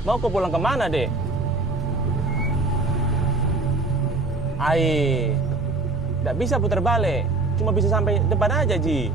Mau kau pulang kemana, Dek? Tidak bisa putar balik. Cuma bisa sampai depan aja, Ji.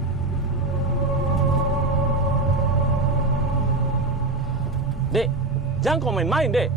Dek, jangan kau main-main, Dek.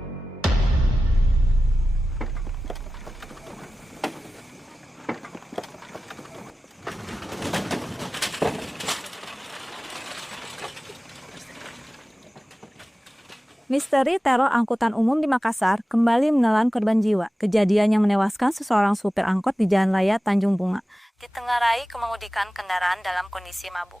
Misteri teror angkutan umum di Makassar kembali menelan korban jiwa. Kejadian yang menewaskan seseorang supir angkot di Jalan Raya Tanjung Bunga ditengarai kemengemudikan kendaraan dalam kondisi mabuk.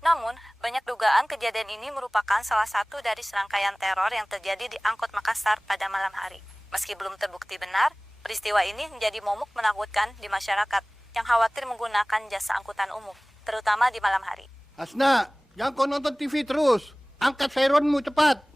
Namun, banyak dugaan kejadian ini merupakan salah satu dari serangkaian teror yang terjadi di angkot Makassar pada malam hari. Meski belum terbukti benar, peristiwa ini menjadi momok menakutkan di masyarakat yang khawatir menggunakan jasa angkutan umum, terutama di malam hari. Asna, jangan kau nonton TV terus. Angkat sirenmu cepat.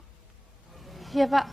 Iya, Pak.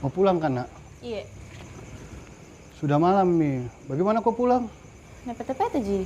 Mau pulang kan, Nak? Iya. Sudah malam nih. Bagaimana kau pulang? Nepet-nepet aja.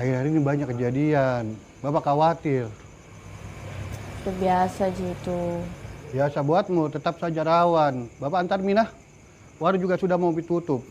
Akhir-akhir ini banyak kejadian. Bapak khawatir. Udah biasa aja itu. Biasa buatmu, tetap saja rawan. Bapak antar Minah. Warung juga sudah mau ditutup.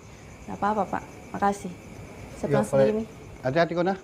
Nggak apa-apa, Pak. Makasih. Saya pulang sendiri, Mi. Hati-hati kau nah.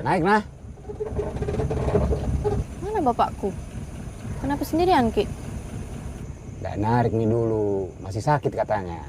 Naik nah. Mana bapakku? Kenapa sendirian, Ki? Nggak narik nih dulu, masih sakit katanya.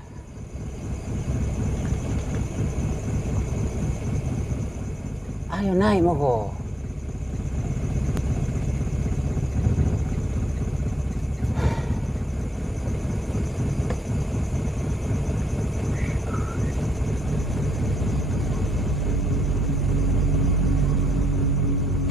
Ayo naik Moko.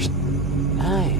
Shh, naik.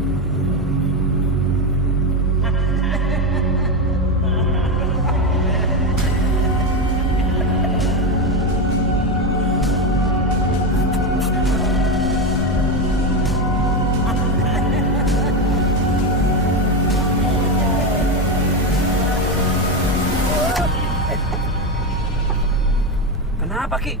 Kenapa Ki?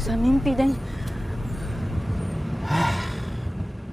Saya mimpi, Deng.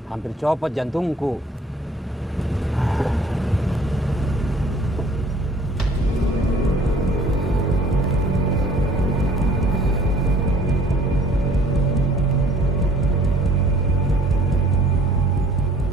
Hampir copot jantungku.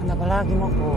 Kenapa lagi Moko?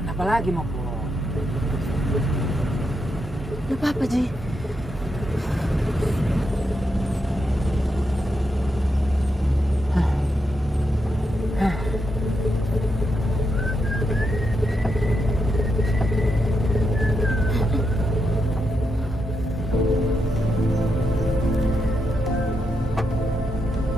Kenapa lagi Moko? Nggak apa-apa, Ji.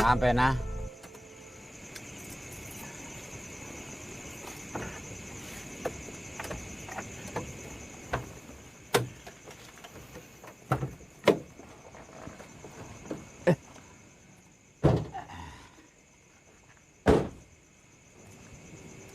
Sampai nah.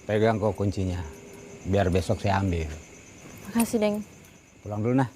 Pegang kok kuncinya, biar besok saya ambil. Makasih, Deng. Pulang dulu nah.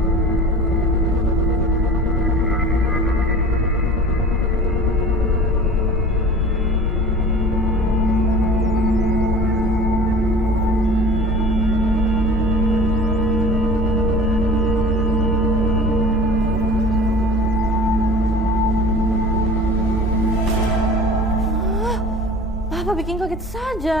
kaget saja.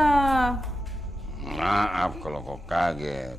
Maaf kalau kau kaget.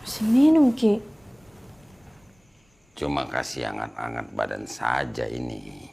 Masih minum, Ki. Cuma kasih hangat-hangat badan saja ini.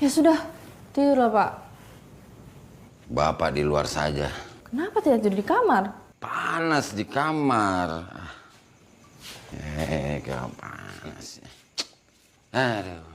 Ya sudah, tidurlah, Pak. Bapak di luar saja. Kenapa tidak tidur di kamar? Panas di kamar. Kau panas. Aduh.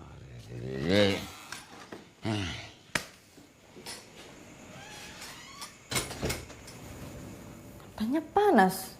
Katanya panas,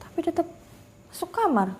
tapi tetap masuk kamar.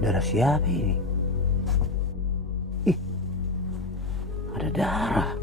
Darah siapa ini? Ih, ada darah.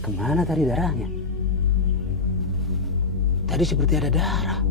Kemana tadi darahnya? Tadi seperti ada darah.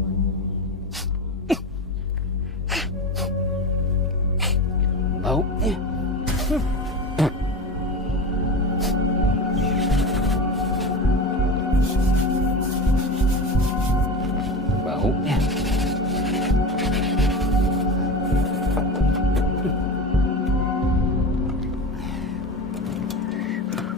Baunya. Baunya.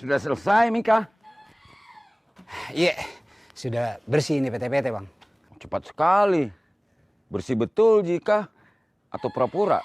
Sudah selesai, Mika? Iya, sudah bersih ini PT-PT, Bang. Cepat sekali. Bersih betul jika atau pura-pura?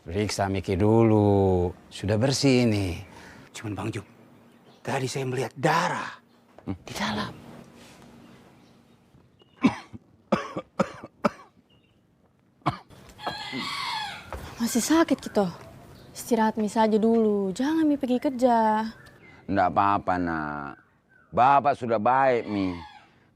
Periksa Miki dulu. Sudah bersih ini. Cuman Bang Jum, tadi saya melihat darah di dalam. Masih sakit gitu. Istirahat mi saja dulu, jangan mi pergi kerja. Nggak apa-apa, nak. Bapak sudah baik, Mi.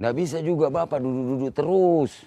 Nggak bisa juga Bapak duduk-duduk terus.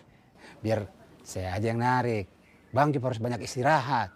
Biar saya aja yang narik. Bang Jum harus banyak istirahat.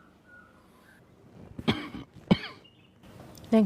Deng,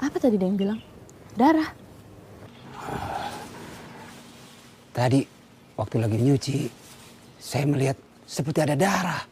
apa tadi Deng bilang? Darah. Tadi waktu lagi nyuci, saya melihat seperti ada darah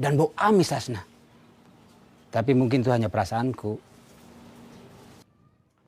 dan bau amis, Asna. Tapi mungkin itu hanya perasaanku.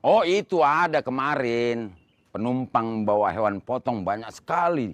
Oh, itu ada kemarin. Penumpang bawa hewan potong banyak sekali.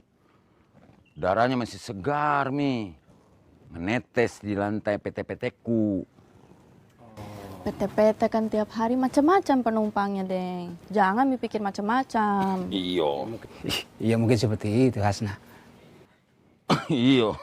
Darahnya masih segar, Mi. Menetes di lantai PT-PT-ku. PT-PT kan tiap hari macam-macam penumpangnya, Deng. Jangan mi pikir macam-macam. Iyo. Iya mungkin seperti itu, Hasna. Iyo.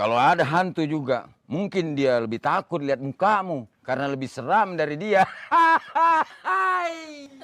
Kalau ada hantu juga, mungkin dia lebih takut lihat mukamu. Karena lebih seram dari dia.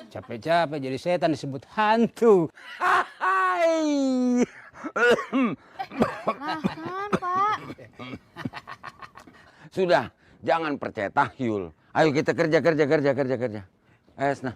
Capek-capek jadi setan disebut hantu. Nah kan, Pak. Sudah, jangan percaya tahyul. Ayo kita kerja. Nah.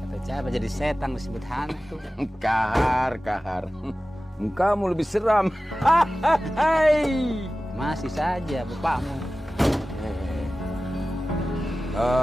Capek-capek jadi setan disebut hantu. Kahar. Mukamu lebih seram. Masih saja bapakmu.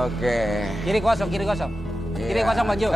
Oke. Kiri kosong. Kiri kosong, Bang Jo.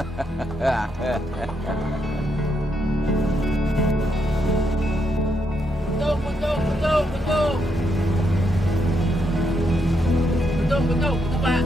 Betul, Pak.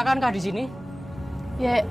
kecelakaan kah di sini? Ya,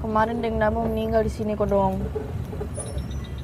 kemarin Deng Namo meninggal di sini Kodong.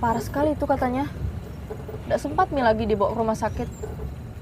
Parah sekali itu katanya. Tidak sempat Mi lagi dibawa ke rumah sakit.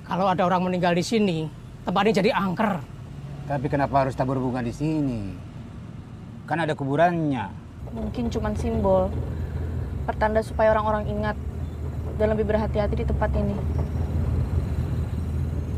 Kalau ada orang meninggal di sini, tempatnya jadi angker. Tapi kenapa harus tabur bunga di sini? Kan ada kuburannya. Mungkin cuma simbol. Pertanda supaya orang-orang ingat dan lebih berhati-hati di tempat ini.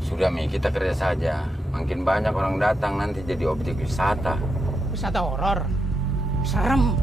Sudah Mi, kita kerja saja. Makin banyak orang datang nanti jadi objek wisata. Wisata horor. Serem.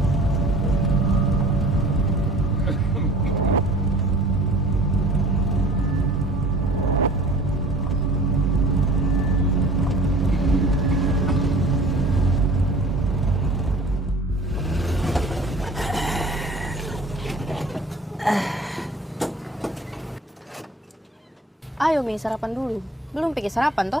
Ayo Mi, sarapan dulu. Belum pikir sarapan toh?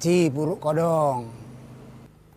Ci, buruk Kodong.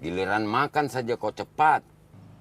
Giliran makan saja kau cepat.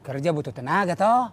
Kerja butuh tenaga toh.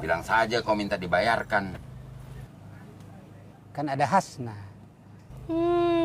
Bilang saja kau minta dibayarkan. Kan ada Hasna.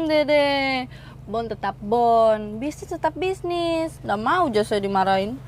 Dede. Bon tetap bon. Bisnis tetap bisnis. Nggak mau aja saya dimarahin.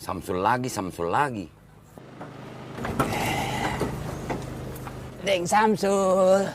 Samsul lagi, Samsul lagi. Deng Samsul.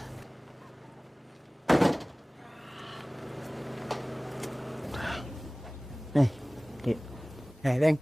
Deng.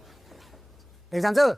Deng Samsul.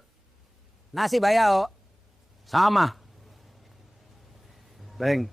Nasi bayao. Sama. Beng,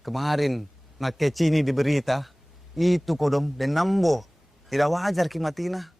kemarin ngakeci ini di berita, itu Kodong dan Nambo. Tidak wajar kimatina.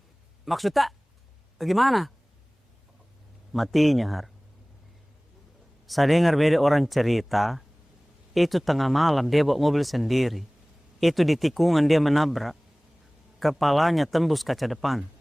Maksudnya bagaimana? Matinya, Har. Saya dengar beda orang cerita, itu tengah malam dia bawa mobil sendiri. Itu di tikungan dia menabrak, kepalanya tembus kaca depan.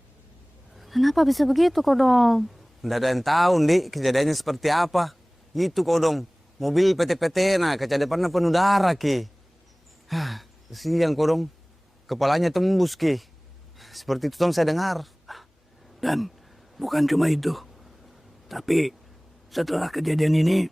Kenapa bisa begitu Kodong? Tidak ada yang tahu, Dik, kejadiannya seperti apa. Itu Kodong, mobil PT-PT, nah kaca depannya penuh darah, Ki. Kesian Kodong, kepalanya tembus, Ki. Seperti itu saya dengar. Dan bukan cuma itu, tapi setelah kejadian ini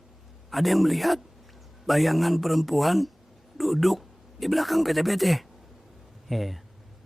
ada yang melihat bayangan perempuan duduk di belakang PT-PT.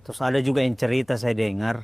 Terus ada juga yang cerita saya dengar,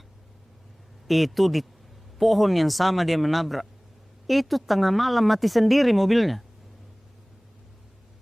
itu di pohon yang sama dia menabrak. Itu tengah malam mati sendiri mobilnya.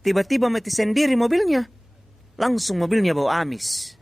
Tiba-tiba mati sendiri mobilnya. Langsung mobilnya bau amis.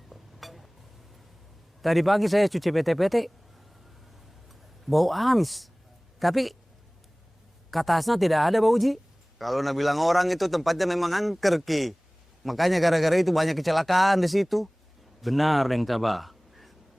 Tadi pagi saya cuci PT-PT, bau amis. Tapi kata Hasna tidak ada bau, Ji. Kalau nak bilang orang itu tempatnya memang angker, Ki. Makanya gara-gara itu banyak kecelakaan di situ. Benar, Deng Tabah.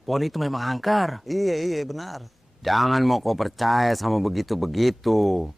Pohon itu memang angker. Iya, benar. Jangan mau kau percaya sama begitu-begitu.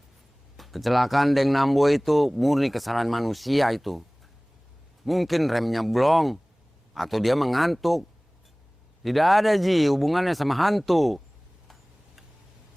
Kecelakaan Deng Nambo itu murni kesalahan manusia itu. Mungkin remnya blong atau dia mengantuk. Tidak ada, Ji, hubungannya sama hantu.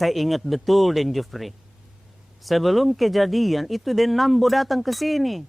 Saya ingat betul Den Jufri. Sebelum kejadian itu Den Nambo datang ke sini.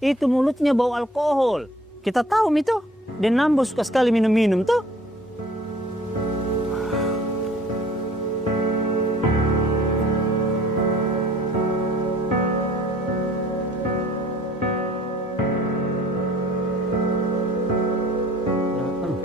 Itu mulutnya bau alkohol. Kita tahu itu. Den Nambo suka sekali minum-minum tuh.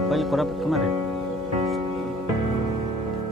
Banyak kau dapat kemarin.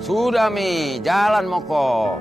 Sudah, Mi, jalan Moko.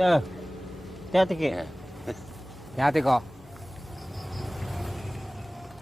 Hati-hati, Ki. Hati kok.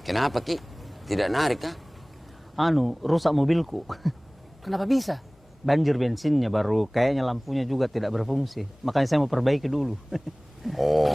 Kenapa, Ki? Tidak narik, kah? Rusak mobilku. Kenapa bisa? Banjir bensinnya baru, kayaknya lampunya juga tidak berfungsi. Makanya saya mau perbaiki dulu. Oh.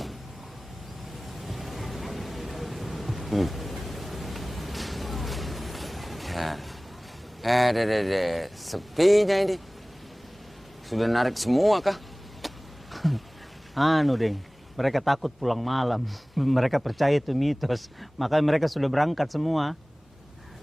Ya. Sepinya ini. Sudah narik semua, kah? Deng. Mereka takut pulang malam. Mereka percaya itu mitos. Makanya mereka sudah berangkat semua.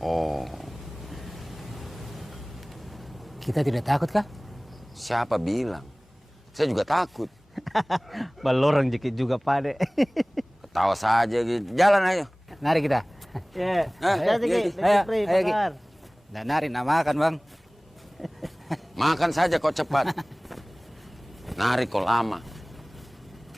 Oh. Kita tidak takut kah? Siapa bilang? Saya juga takut. Balorang dikit juga pade. Ketawa saja gitu. Jalan ayo. Nari kita. Ya, Ayo. Dan nari nak makan bang. Makan saja kau cepat. Nari kau lama.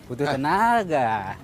Butuh tenaga.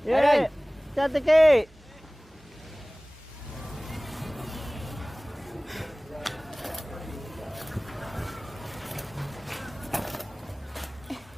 Ya, cantik ke.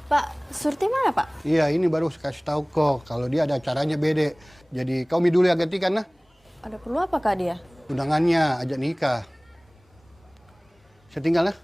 Pak, Surti mana Pak? Iya, ini baru saya kasih tahu kok kalau dia ada acaranya bede. Jadi kau dulu yang gantikan nah. Ada perlu apa Kak dia? Undangannya ajak nikah. Saya tinggal nah.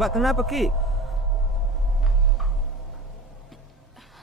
Mbak kenapa Ki?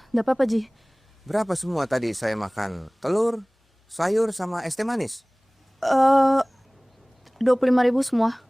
Nggak apa-apa Ji. Berapa semua tadi saya makan? Telur, sayur, sama es teh manis? 25.000 semua.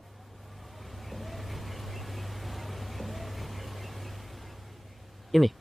Ini.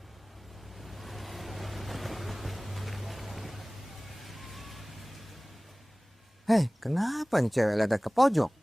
Hei, kenapa nih cewek lihat ke pojok?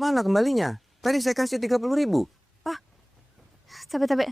Mana kembalinya? Tadi saya kasih 30.000. Tapi.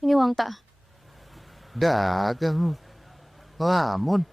Ini uang tak? Dagang. Lamun.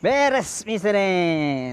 Beres, mister.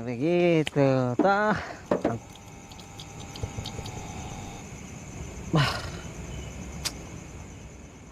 Begitu, toh.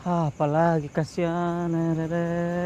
Apalagi kasihan,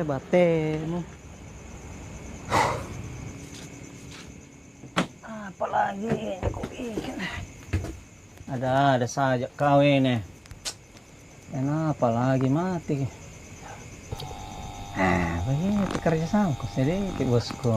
batemu. Apalagi kok ikan. Ada saja kau ini. Kenapa lagi mati? Begitu kerja sangkut sedikit bosku.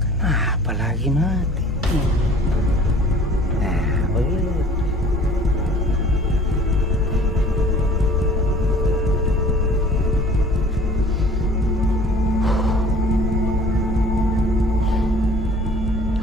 Kenapa lagi mati? Begitu.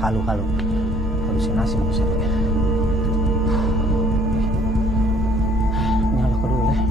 Halo. Halusinasi maksudnya. Nyala dulu deh.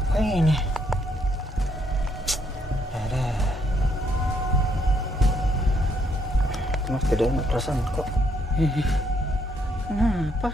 Apa ini? Ada. Kenapa tidak enak perasaan kok? Kenapa?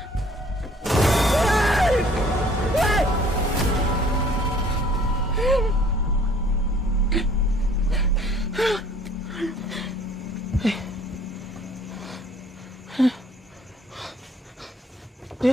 Eh?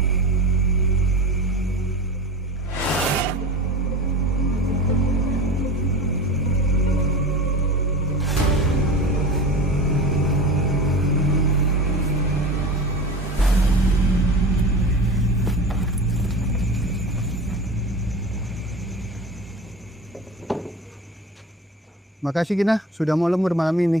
Makasih Gina, sudah mau lembur malam ini.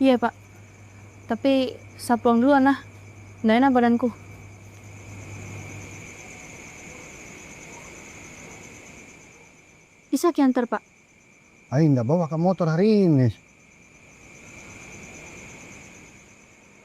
Iya Pak. Tapi saya pulang duluan nah. Nggak enak badanku. Bisa kiantar Pak? Ayo nggak bawa ke motor hari ini.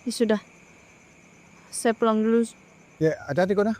Ya sudah. Saya pulang dulu. Ya, hati-hati kok nah.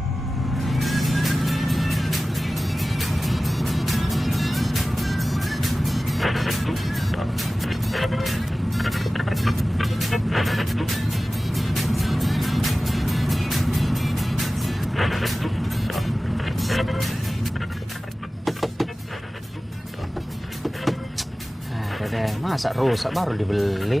Deh, masa rusak baru dibeli?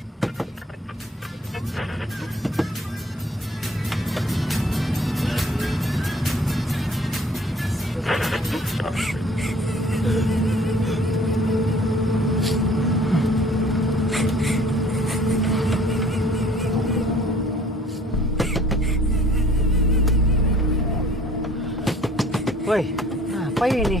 Woi, apa ini?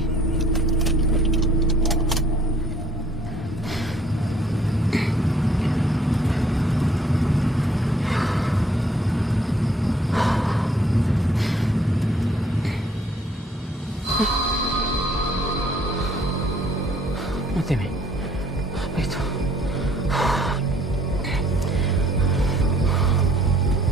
Mati nih. Apa itu?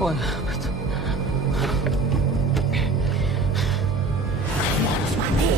Oh ya, apa itu? Harus mati.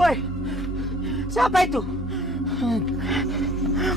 Woi, siapa itu?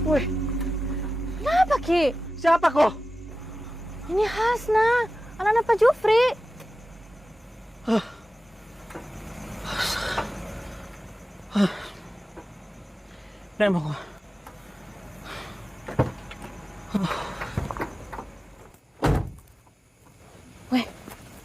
Woi, Kenapa Ki? siapa kok? Ini Hasna, anak-anak Pak Jufri. Nek mau. Weh,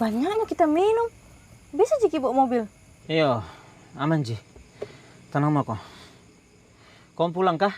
banyaknya kita minum. Bisa Jiki bawa mobil? Iya, aman Ji. Tenang mau kok. Kau pulang kah?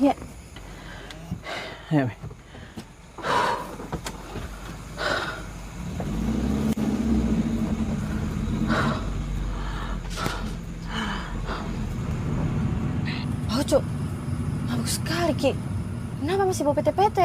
Ya. Ya, Mi. Oh, Cuk. Mabuk sekali, Ki. Kenapa masih bawa PT-PT?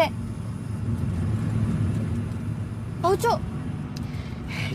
Oh, Cuk.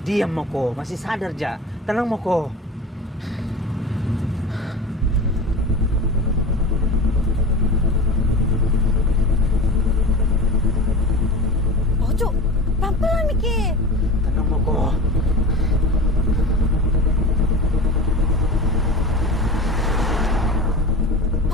Diam Moko, masih sadar ja. Tenang Moko. Oh, Cuk. Pelan-pelan, Miki. Tenang Moko.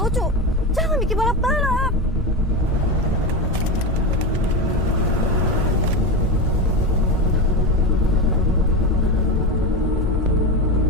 Oh, Cuk. Jangan Miki balap-balap.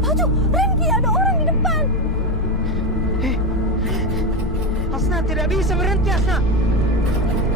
Oh, Cuk. Remki, ada orang di depan. Hasna tidak bisa berhenti, Hasna.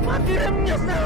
Mati remnya, Hasna.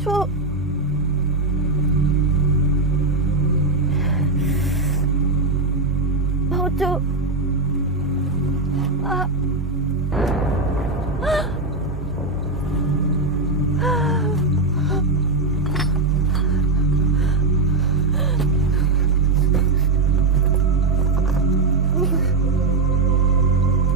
Cuk. Bau, Cuk. Ah.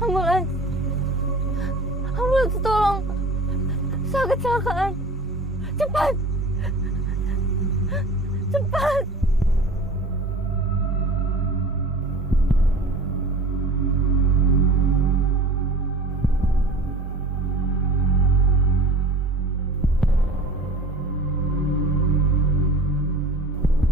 Ambulans. Ambulans, tolong. Saya kecelakaan. Cepat. Cepat.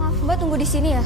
Maaf, Mbak tunggu di sini ya.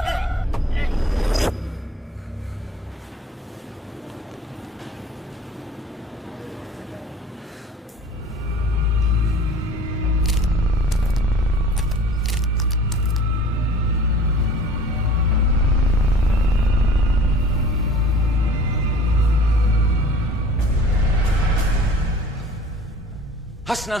Hasna.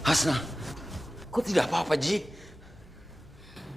Hasna. Kok tidak apa-apa, Ji?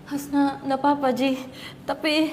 Hasna, enggak apa-apa, Ji. Tapi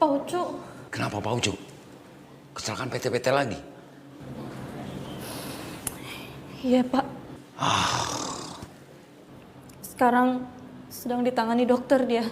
Pak Ucu. Kenapa Pak Ucu? Kecelakaan PT-PT lagi? Iya, Pak. Sekarang sedang ditangani dokter dia.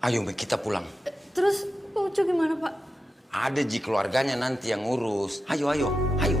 Ayo, Mbak, kita pulang. Terus Pak Ucu gimana, Pak? Ada Ji keluarganya nanti yang ngurus. Ayo, ayo, ayo.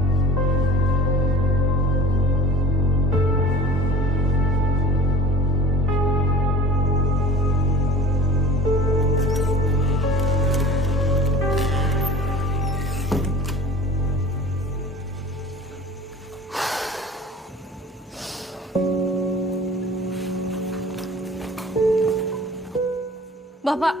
Bapak,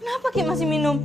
kenapa Ki masih minum?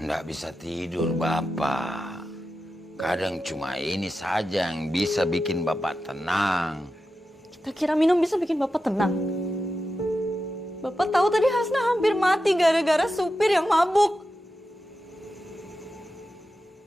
Nggak bisa tidur, Bapak. Kadang cuma ini saja yang bisa bikin Bapak tenang. Kita kira minum bisa bikin Bapak tenang. Bapak tahu tadi Hasna hampir mati gara-gara supir yang mabuk.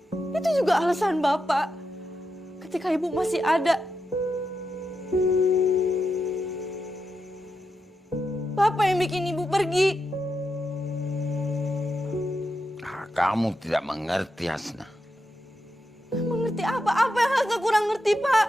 Itu juga alasan Bapak. Ketika Ibu masih ada. Bapak yang bikin Ibu pergi. Kamu tidak mengerti, Hasna. Mengerti apa? Apa yang Hasna kurang ngerti, Pak?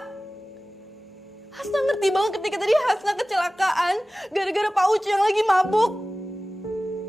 Hasna ngerti banget ketika tadi Hasna kecelakaan gara-gara Pak Ucu yang lagi mabuk.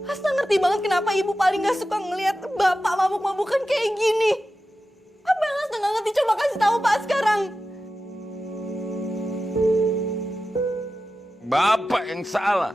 Hasna ngerti banget kenapa Ibu paling gak suka ngelihat Bapak mabuk-mabukan kayak gini. Apa yang Hasna gak ngerti? Coba kasih tahu Pak sekarang. Bapak yang salah.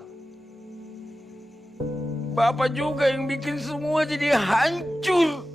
Bapak juga yang bikin semua jadi hancur.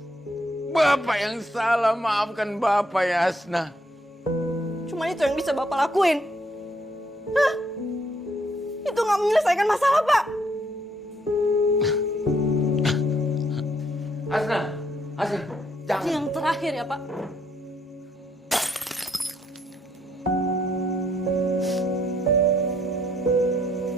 Bapak yang salah, maafkan Bapak ya, Hasna. Cuma itu yang bisa Bapak lakuin. Hah? Itu gak menyelesaikan masalah, Pak. Hasna, Hasna, jangan. Ini yang terakhir ya, Pak.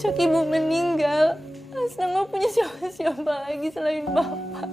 semenjak ibu meninggal, Hasna nggak punya siapa-siapa lagi selain bapak.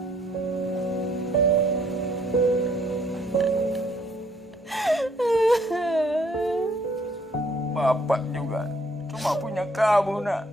Bapak juga cuma punya kamu, nak.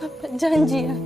Bapak janji ya,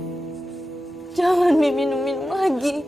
jangan minum-minum lagi.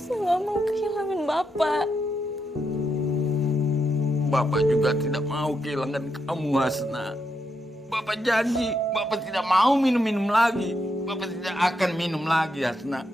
Saya nggak mau kehilangan bapak. Bapak juga tidak mau kehilangan kamu, Hasna. Bapak janji, Bapak tidak mau minum-minum lagi. Bapak tidak akan minum lagi, Hasna.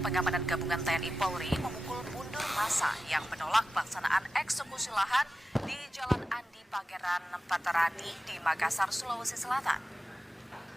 Pengamanan Gabungan TNI Polri memukul mundur massa yang menolak pelaksanaan eksekusi lahan di Jalan Andi Pangeran Patarani di Makassar, Sulawesi Selatan.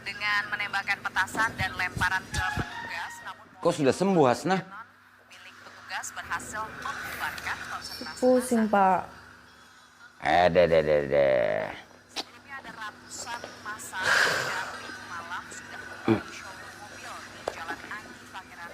Dengan menembakkan petasan dan lemparan ke petugas, namun Kok sudah sembuh, Hasna? milik petugas berhasil membubarkan konsentrasi Pusing, Pak. Deh. Sebelumnya ada ratusan massa yang minggu malam sudah memenuhi showroom mobil di Jalan Andi Pangeran.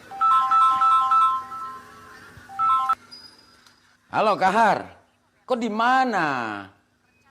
Halo, Kahar. Kok di mana?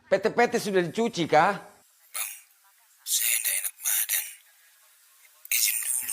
PT-PT sudah dicuci, kah? Saya tidak enak badan. Izin dulu.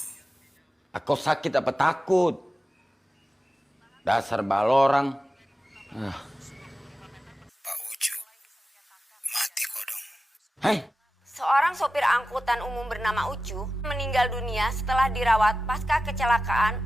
Aku sakit apa takut? Dasar balorang. Pak Ucu, mati kodong. Hei, Seorang sopir angkutan umum bernama Ucu meninggal dunia setelah dirawat pasca kecelakaan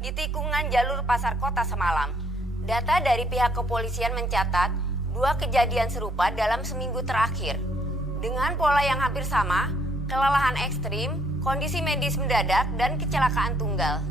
di tikungan jalur Pasar Kota semalam. Data dari pihak kepolisian mencatat 2 kejadian serupa dalam seminggu terakhir. Dengan pola yang hampir sama, kelelahan ekstrim, kondisi medis mendadak, dan kecelakaan tunggal.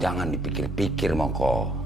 jangan dipikir-pikir, Moko.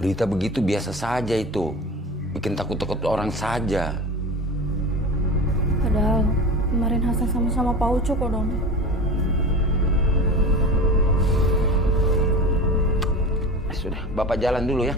Berita begitu biasa saja itu. Bikin takut-takut orang saja. Padahal kemarin Hasan sama-sama Pak Ucu kok, Dong. Sudah, Bapak jalan dulu ya.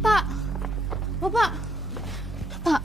Pak, Bapak, Pak,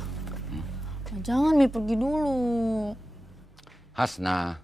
jangan Mi pergi dulu. Hasna,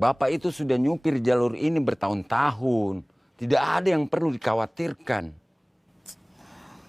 Bapak itu sudah nyupir jalur ini bertahun-tahun. Tidak ada yang perlu dikhawatirkan.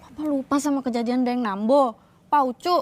Bapak lupa sama kejadian Deng Nambo, Pak Ucu.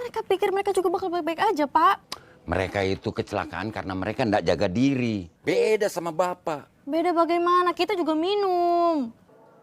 Mereka pikir mereka juga bakal baik-baik aja, Pak. Mereka itu kecelakaan karena mereka tidak jaga diri. Beda sama Bapak. Beda bagaimana? Kita juga minum.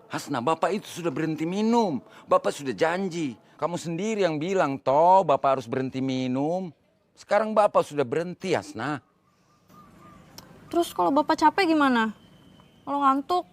Hasna, Bapak itu sudah berhenti minum. Bapak sudah janji. Kamu sendiri yang bilang, toh Bapak harus berhenti minum. Sekarang Bapak sudah berhenti, Hasna. Terus kalau Bapak capek gimana? Kalau ngantuk?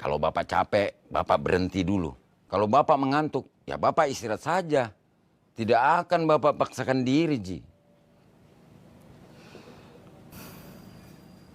Kalau Bapak capek, Bapak berhenti dulu. Kalau Bapak mengantuk, ya Bapak istirahat saja. Tidak akan Bapak paksakan diri, Ji.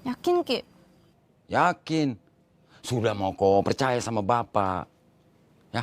Yakin, Ki? Yakin. Sudah mau kau percaya sama Bapak. Ya.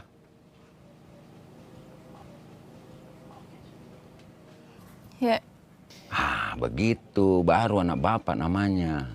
Ya. Ah, begitu. Baru anak Bapak namanya.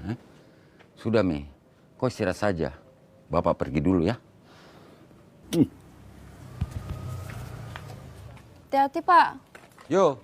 Sudah, Mi. Kau istirahat saja. Bapak pergi dulu ya. Hati-hati, Pak. Yo.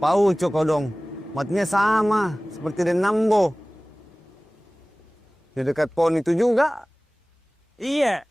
Pak Ucu kodong, matinya sama seperti Den Nambo. Di dekat pohon itu juga. Iya,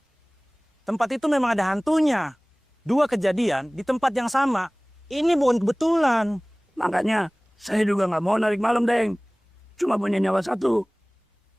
tempat itu memang ada hantunya. 2 kejadian di tempat yang sama. Ini bukan kebetulan. Makanya saya juga nggak mau narik malam, Deng. Cuma punya nyawa 1.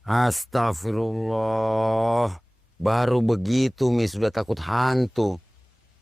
Astagfirullah. Baru begitu, Mi, sudah takut hantu.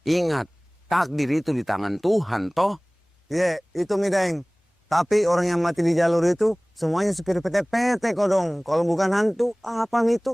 Ingat, takdir itu di tangan Tuhan, toh. Iya, itu Mi Deng. Tapi orang yang mati di jalur itu semuanya supir PT-PT kodong. Kalau bukan hantu, apa Mi itu?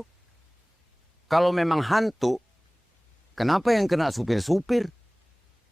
Kalau memang hantu, kenapa yang kena supir-supir?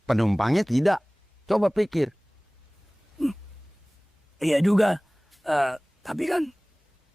Penumpangnya tidak. Coba pikir. Iya juga. Tapi kan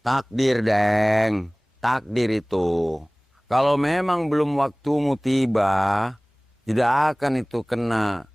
Takdir, Deng. Takdir itu. Kalau memang belum waktumu tiba, tidak akan itu kena.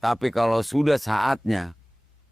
Tapi kalau sudah saatnya,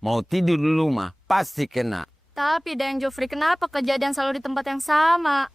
mau tidur di rumah, pasti kena. Tapi Deng Jofri, kenapa kejadian selalu di tempat yang sama?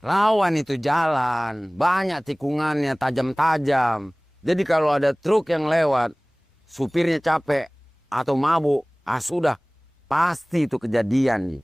Rawan itu jalan, banyak tikungannya tajam-tajam. Jadi kalau ada truk yang lewat, supirnya capek atau mabuk, sudah, pasti itu kejadian.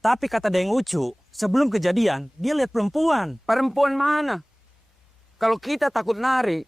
Tapi kata Deng Ucu, sebelum kejadian, dia lihat perempuan. Perempuan mana? Kalau kita takut nari,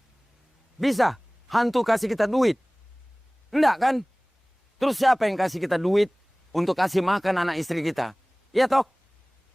bisa hantu kasih kita duit? Enggak kan? Terus siapa yang kasih kita duit untuk kasih makan anak istri kita? Iya toh?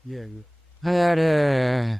Iya. Aduh.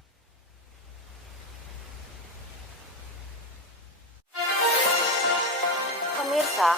Pemirsa,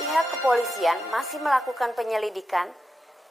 pihak kepolisian masih melakukan penyelidikan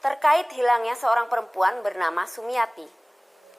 terkait hilangnya seorang perempuan bernama Sumiati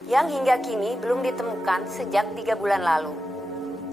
yang hingga kini belum ditemukan sejak 3 bulan lalu.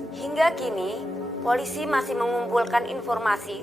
Hingga kini, polisi masih mengumpulkan informasi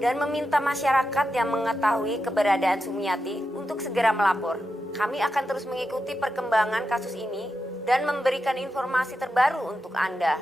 dan meminta masyarakat yang mengetahui keberadaan Sumiati untuk segera melapor. Kami akan terus mengikuti perkembangan kasus ini dan memberikan informasi terbaru untuk Anda.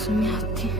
Sumiati.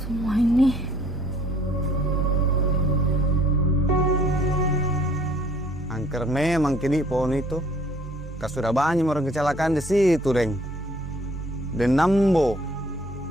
Semua ini Angker memang kini pohon itu. Sudah banyak orang kecelakaan di situ, Reng. Dan Nambo,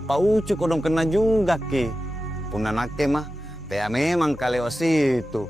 Pak Ucu kodong kena juga, Ki. Punanake mah, teh memang kaleo situ.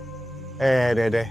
Dede.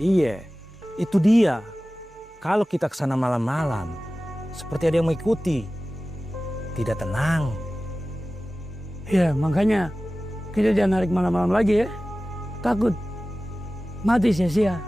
Iya, itu dia. Kalau kita ke sana malam-malam, seperti ada yang mengikuti. Tidak tenang. Ya, makanya kita jangan narik malam-malam lagi ya. Takut mati sia-sia.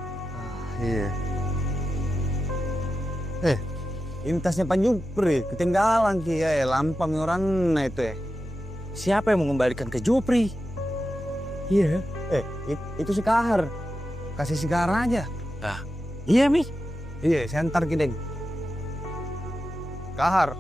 Iya. Intasnya Pak Jupri, ketinggalan Ki. Lampam orang itu ya. Siapa yang mengembalikan ke Jupri? Iya. Itu si Kahar. Kasih si Kahar aja. Iya, Mi. Iya, saya antar Ki, Deng. Kahar.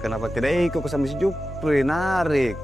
Kenapa tidak ikut sama si Jupri, narik?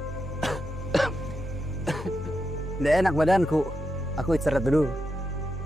Nggak enak badanku. Aku istirahat dulu.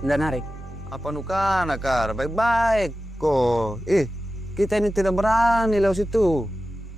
Nggak narik. Apa nukana, Kar? Baik-baik kok. Kita ini tidak berani lewat situ.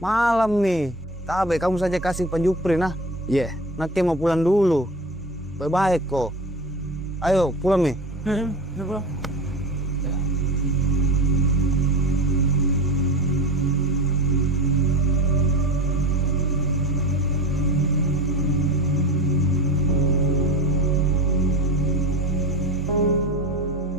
Malam nih. Tabe, kamu saja kasih Pak Jupri, nah. Iya. Nanti mau pulang dulu. Baik-baik kok. Ayo, pulang nih. Pulang.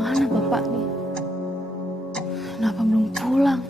mana bapak nih? Kenapa belum pulang?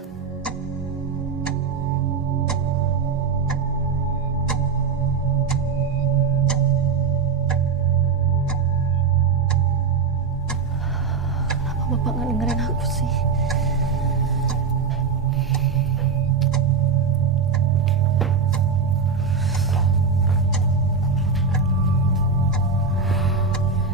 Kenapa bapak nggak dengerin aku sih?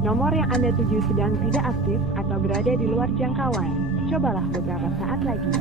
Nomor yang Anda tuju sedang tidak aktif atau berada di luar jangkauan. Cobalah beberapa saat lagi.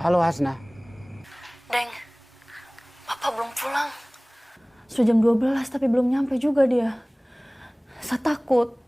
Halo Hasna. Deng, Bapak belum pulang. Sudah jam 12 tapi belum nyampe juga dia. Saya takut.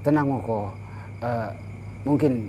Tenang Moko. Mungkin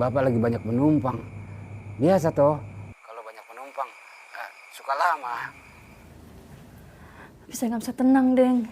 Bapak lagi banyak penumpang. Biasa toh, kalau banyak penumpang suka lama. Tapi saya nggak bisa tenang, Deng.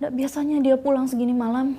Nggak biasanya dia pulang segini malam.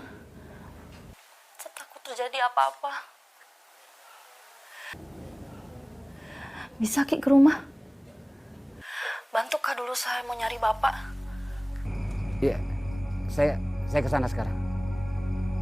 Saya takut terjadi apa-apa. Bisa Ki ke rumah? Bantu Kak dulu, saya mau nyari Bapak. Iya, saya ke sana sekarang.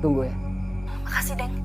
Tunggu ya. Makasih, Deng.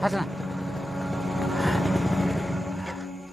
Hasna.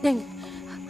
Deng,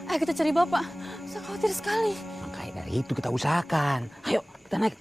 ayo kita cari Bapak. Saya khawatir sekali. Makanya dari itu kita usahakan. Ayo kita naik.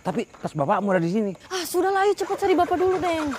Tapi tas bapakmu ada di sini. Sudahlah, ayo cepat cari Bapak dulu, Deng.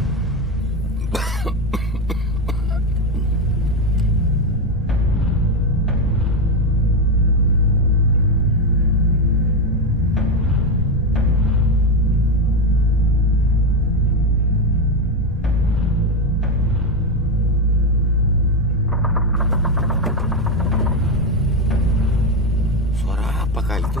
Apakah itu?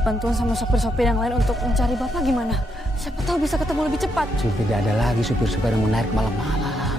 Bantuan sama sopir-sopir yang lain untuk mencari Bapak gimana? Siapa tahu bisa ketemu lebih cepat. Tidak ada lagi supir-supir yang menarik malam-malam.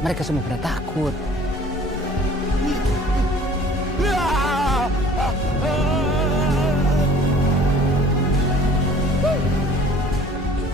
Mereka semua pada takut.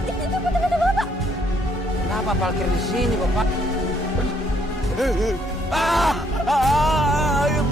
Itu kata Bapak. Kenapa parkir di sini, Bapak?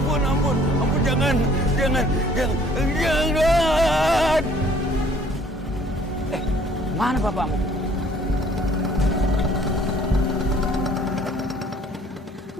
Ampun, jangan. Mana bapakmu?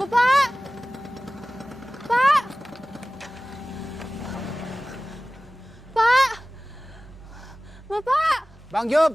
Bapak! Pak! Pak! Bapak! Bang Job!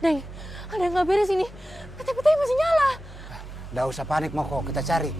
Deng, ada yang nggak beres ini. PT-PT masih nyala. Nggak usah panik, Moko. Kita cari.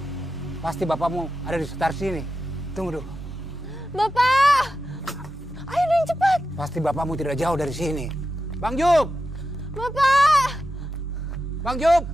Pasti bapakmu ada di sekitar sini. Tunggu dulu. Bapak! Ayo Deng, cepat. Pasti bapakmu tidak jauh dari sini. Bang Job! Bapak! Bang Job!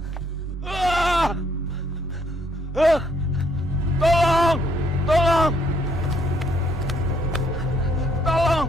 Tolong!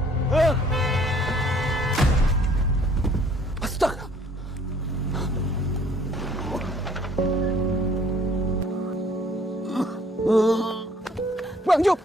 Astaga! Bang Job!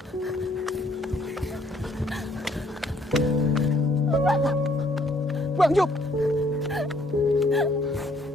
Bang Job!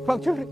Bang Juri!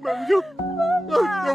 Bang Job! Bang Job!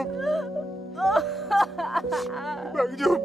Bang Job!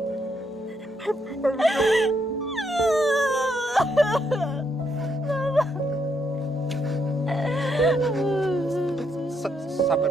Sabar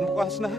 Bu Hasna.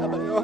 Sabar yo.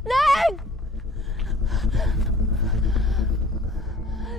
Neng!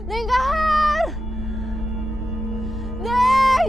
Neng Kahar! Neng!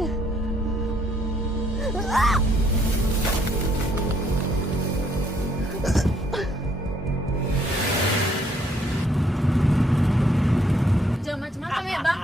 Jangan macam-macam ya, Bang.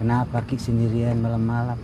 Kenapa Ki sendirian malam-malam?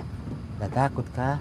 Gak takut kah?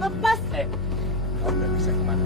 Lepas! Kau udah bisa kemana?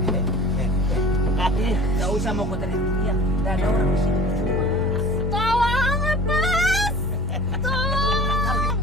Gak usah mau kau teriak-teriak. Gak ada orang di sini. Tolong, lepas! Tolong!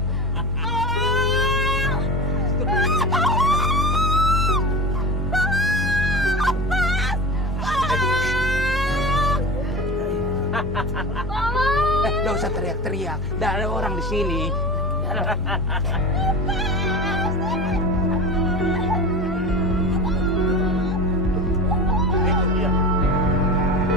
Tolong! Gak usah teriak-teriak. Gak ada orang di sini.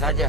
saja.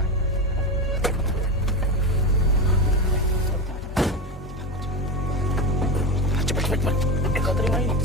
Cepat. Kau terima ini.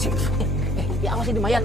Diawasi di mayat.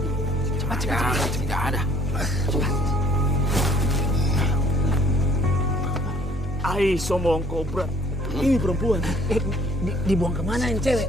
Cepat. Tidak ada. Cepat. Ai sombong kobra. Ini perempuan. Dibuang kemana ini cewek?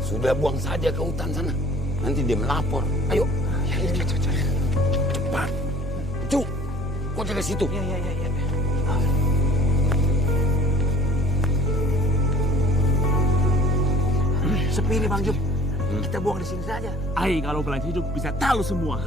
Sudah buang saja ke hutan sana. Nanti dia melapor. Ayo. Cepat. Cuk, kau jaga situ. Ya. Sepi nih Bang Jup. Kita buang di sini saja. Ai kalau kalian hidup bisa tahu semua.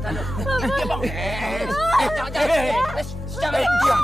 Jangan. Diam.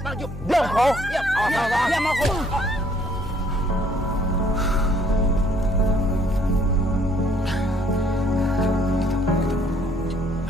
Bang Jup. Diam kau. Diam aku.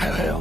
Ayo.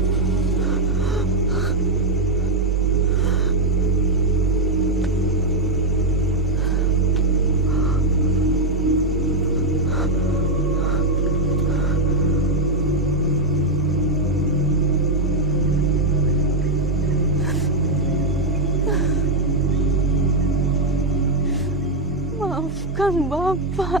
Maafkan Bapak.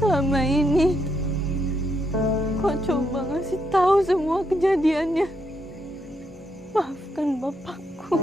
Selama ini kau coba ngasih tahu semua kejadiannya. Maafkan Bapakku.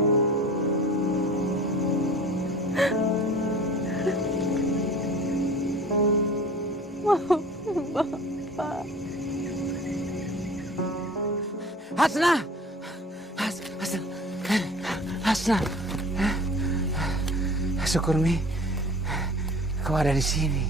Maafkan Bapak. Hasna! Hasna! Syukur Mi, kau ada di sini.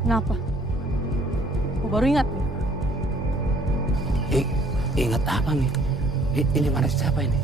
Kenapa? Kau baru ingat? Ingat apa Mi? Ini mana siapa ini?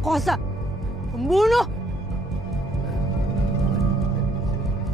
Kosa, pembunuh.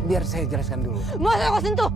Biar saya jelaskan dulu. Masa kau sentuh?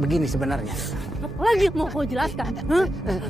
Begini sebenarnya. Apa lagi yang mau kau jelaskan?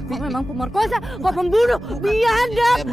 Kau memang pemerkosa, kau pembunuh, biadab.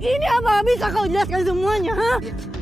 Ini apa bisa kau jelaskan semuanya?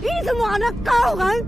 Ini semua anak kau kan?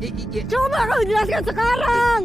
Coba kau jelaskan sekarang.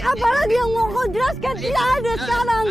Apalagi yang mau kau jelaskan? Tidak ada sekarang.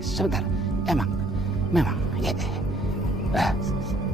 Sebentar, memang.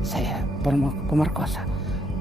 Saya pemerkosa,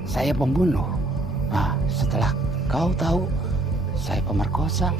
saya pembunuh. Setelah kau tahu saya pemerkosa,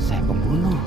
saya pembunuh.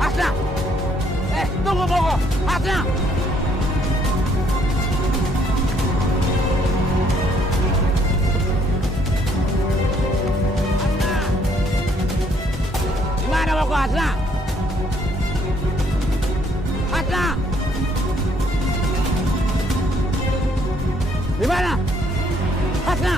Hasna! Tunggu! Hasna! Di mana mau kau, Hasna? Hasna! Di mana? Hasna!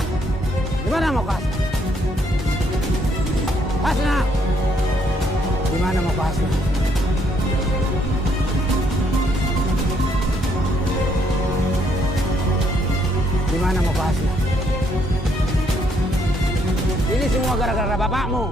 Di mana mau kau, Hasna? Hasna! Di mana mau kau, Hasna? Di mana mau kau, Hasna? Ini semua gara-gara bapakmu.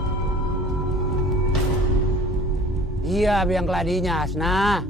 Iya, biang keladinya, Hasna.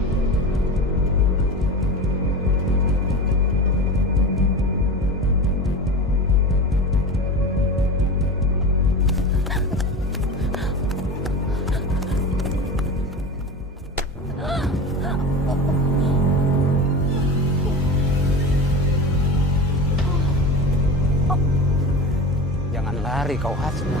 Jangan lari kau, Hasna.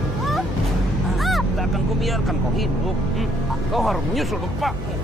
Tak akan kubiarkan kau hidup. Kau harus menyusul bapakmu.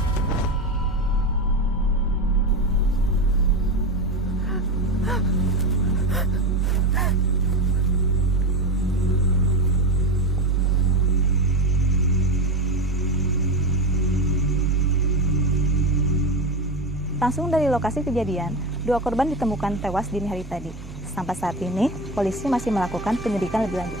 Langsung dari lokasi kejadian, 2 korban ditemukan tewas dini hari tadi. Sampai saat ini, polisi masih melakukan penyelidikan lebih lanjut.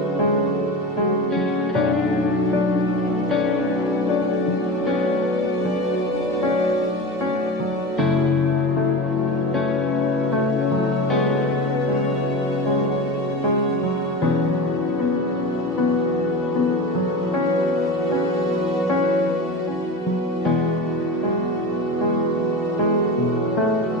Thank you.